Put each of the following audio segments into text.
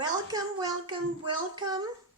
Welcome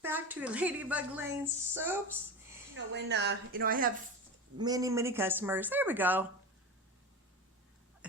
back to Ladybug Lane Soaps. When I have many customers, there we go,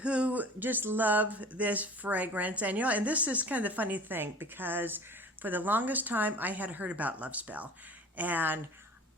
who just love this fragrance. And this is kind of the funny thing, because for the longest time I had heard about Love Spell, and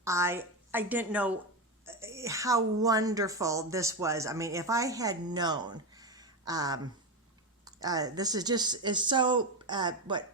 I didn't know how wonderful this was. I mean, if I had known, this is so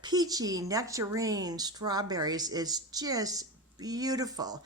peachy, nectarine, strawberries is just beautiful.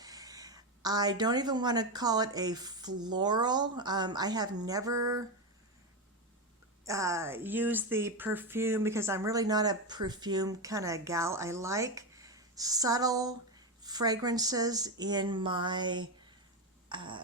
I don't even want to call it a floral. I have never used the perfume because I'm really not a perfume kind of gal. I like subtle fragrances in my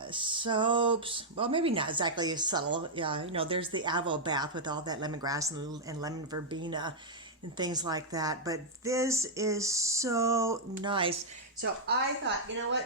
soaps. Well, maybe not exactly subtle. Yeah, there's the Avo bath with all that lemongrass and lemon verbena and things like that. But this is so nice. So I thought, you know what?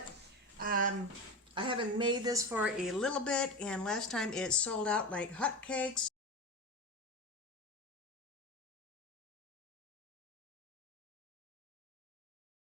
I haven't made this for a little bit, and last time it sold out like hotcakes.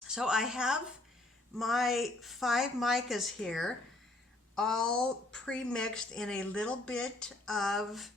So I have my 5 micas here, all pre-mixed in a little bit of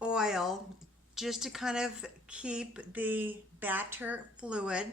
oil just to kind of keep the batter fluid.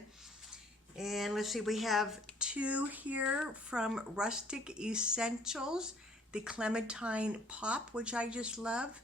And let's see, we have 2 here from Rustic Essentials, the Clementine Pop, which I just love,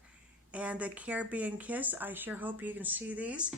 and the Caribbean Kiss. I sure hope you can see these.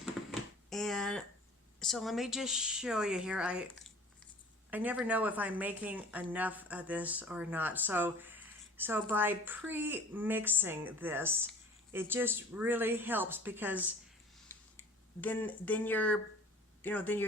And so let me just show you here. I never know if I'm making enough of this or not. So by pre-mixing this, it just really helps, because then your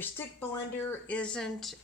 stick blender isn't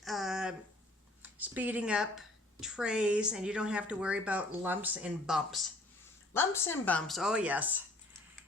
speeding up trays, and you don't have to worry about lumps and bumps. Lumps and bumps, oh yes.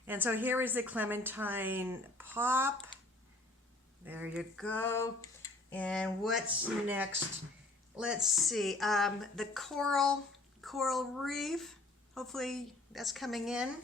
And so here is the Clementine Pop. There you go. And what's next? Let's see. The Coral Reef. Hopefully that's coming in.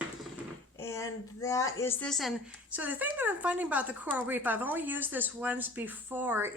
And that is this. And so the thing that I'm finding about the Coral Reef, I've only used this once before.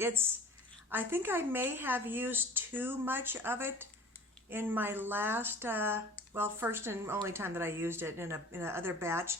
I think I may have used too much of it in my last, first and only time that I used it in a other batch.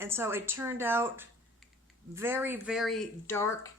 And so it turned out very dark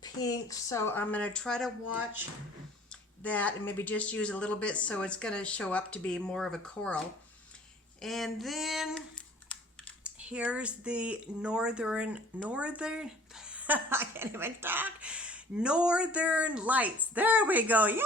pink. So I'm going to try to watch that and maybe just use a little bit, so it's going to show up to be more of a coral. And then here's the Northern I can't even talk. Northern Lights. There we go. Yay!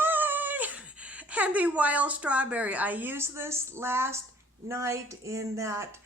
And the Wild Strawberry. I used this last night in that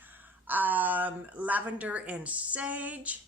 lavender and sage.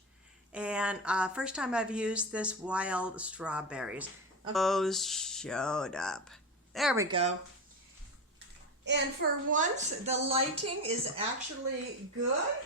And first time I've used this Wild Strawberries. Those showed up. There we go. And for once, the lighting is actually good.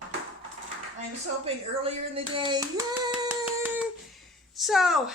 I was hoping earlier in the day. Yay! So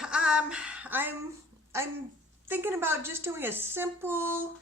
I'm thinking about just doing a simple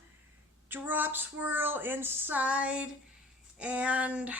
drop swirl inside, and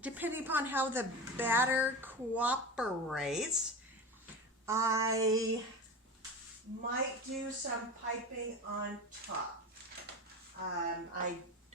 depending upon how the batter cooperates, I might do some piping on top.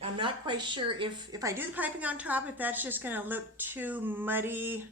I'm not quite sure if I do the piping on top, if that's just going to look too muddy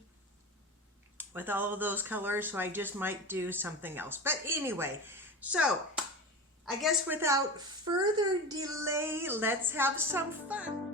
with all of those colors, so I just might do something else. But anyway, so I guess without further delay, let's have some fun.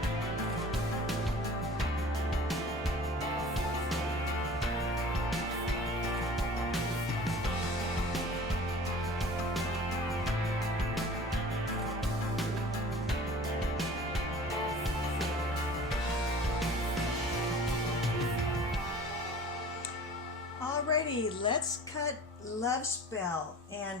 Alrighty, let's cut Love Spell. And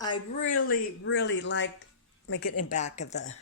I really liked, make it in back of the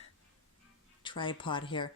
tripod here.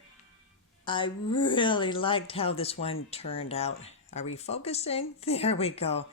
I really liked how this one turned out. Are we focusing? There we go.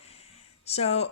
So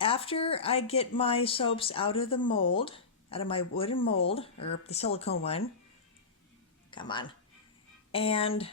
after I get my soaps out of the mold, out of my wooden mold, or the silicone one, come on, and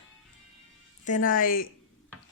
then I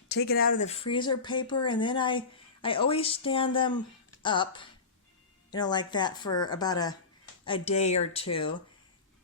take it out of the freezer paper, and then I always stand them up, you know, like that for about a day or two.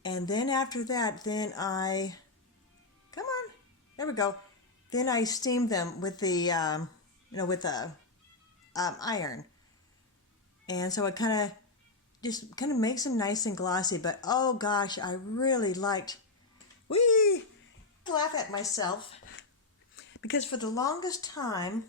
And then after that, then I, come on, there we go. Then I steam them with the, you know, with the iron. And so it kind of makes them nice and glossy. But oh gosh, I really liked, I laugh at myself. Because for the longest time,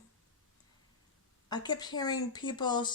I kept hearing people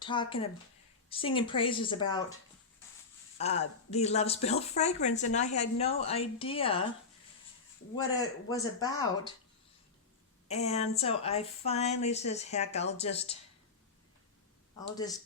talking, singing praises about the Love Spell fragrance, and I had no idea what it was about. And so I finally says, heck, I'll just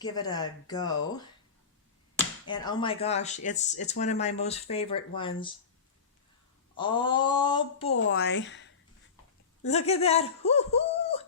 give it a go. And oh my gosh, it's one of my most favorite ones. Oh boy. Look at that. Woo-hoo.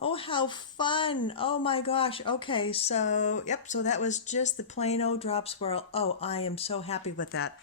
Oh, how fun. Oh my gosh. Okay, so, yep, so that was just the plain old drop swirl. Oh, I am so happy with that.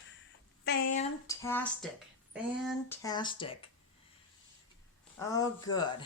Fantastic. Fantastic. Oh, good.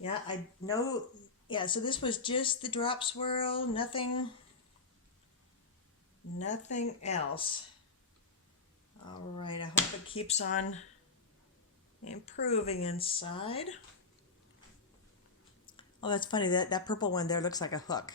Yeah, I know. Yeah, so this was just the drop swirl, nothing else. All right, I hope it keeps on improving inside. Oh, that's funny. That purple one there looks like a hook.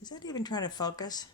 Is that even trying to focus?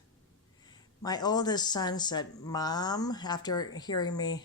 My oldest son said, Mom, after hearing me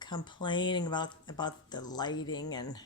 complaining about the lighting and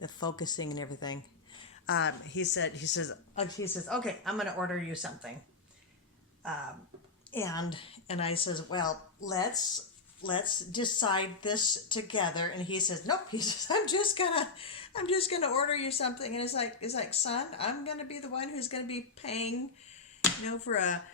the focusing and everything, he says, okay, I'm going to order you something. And I says, well, let's decide this together. And he says, nope. He says, I'm just gonna order you something. And it's like, son, I'm gonna be the one who's gonna be paying, you know, for a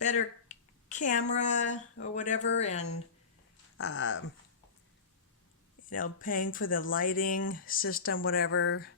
better camera or whatever, and you know, paying for the lighting system, whatever.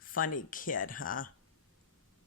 Funny kid, huh?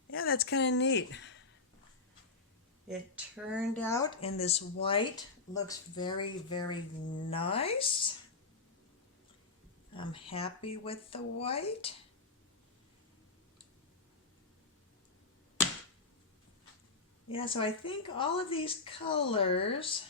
Yeah, that's kind of neat. It turned out in this white. Looks very nice. I'm happy with the white. Yeah, so I think all of these colors,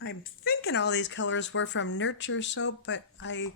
I'm thinking all these colors were from Nurture Soap, but I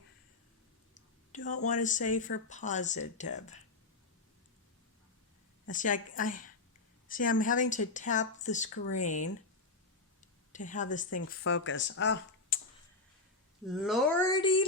don't want to say for positive. And see, I'm having to tap the screen to have this thing focus. Oh, lordy.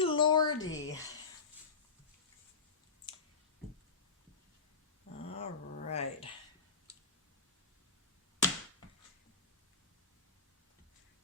All right.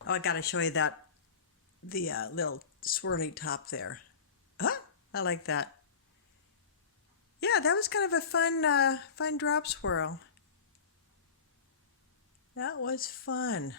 Oh, I gotta show you the little swirly top there. Huh? I like that. Yeah, that was kind of a fun drop swirl. That was fun.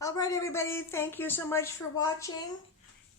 All right, everybody. Thank you so much for watching.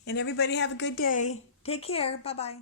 And everybody have a good day. Take care. Bye-bye.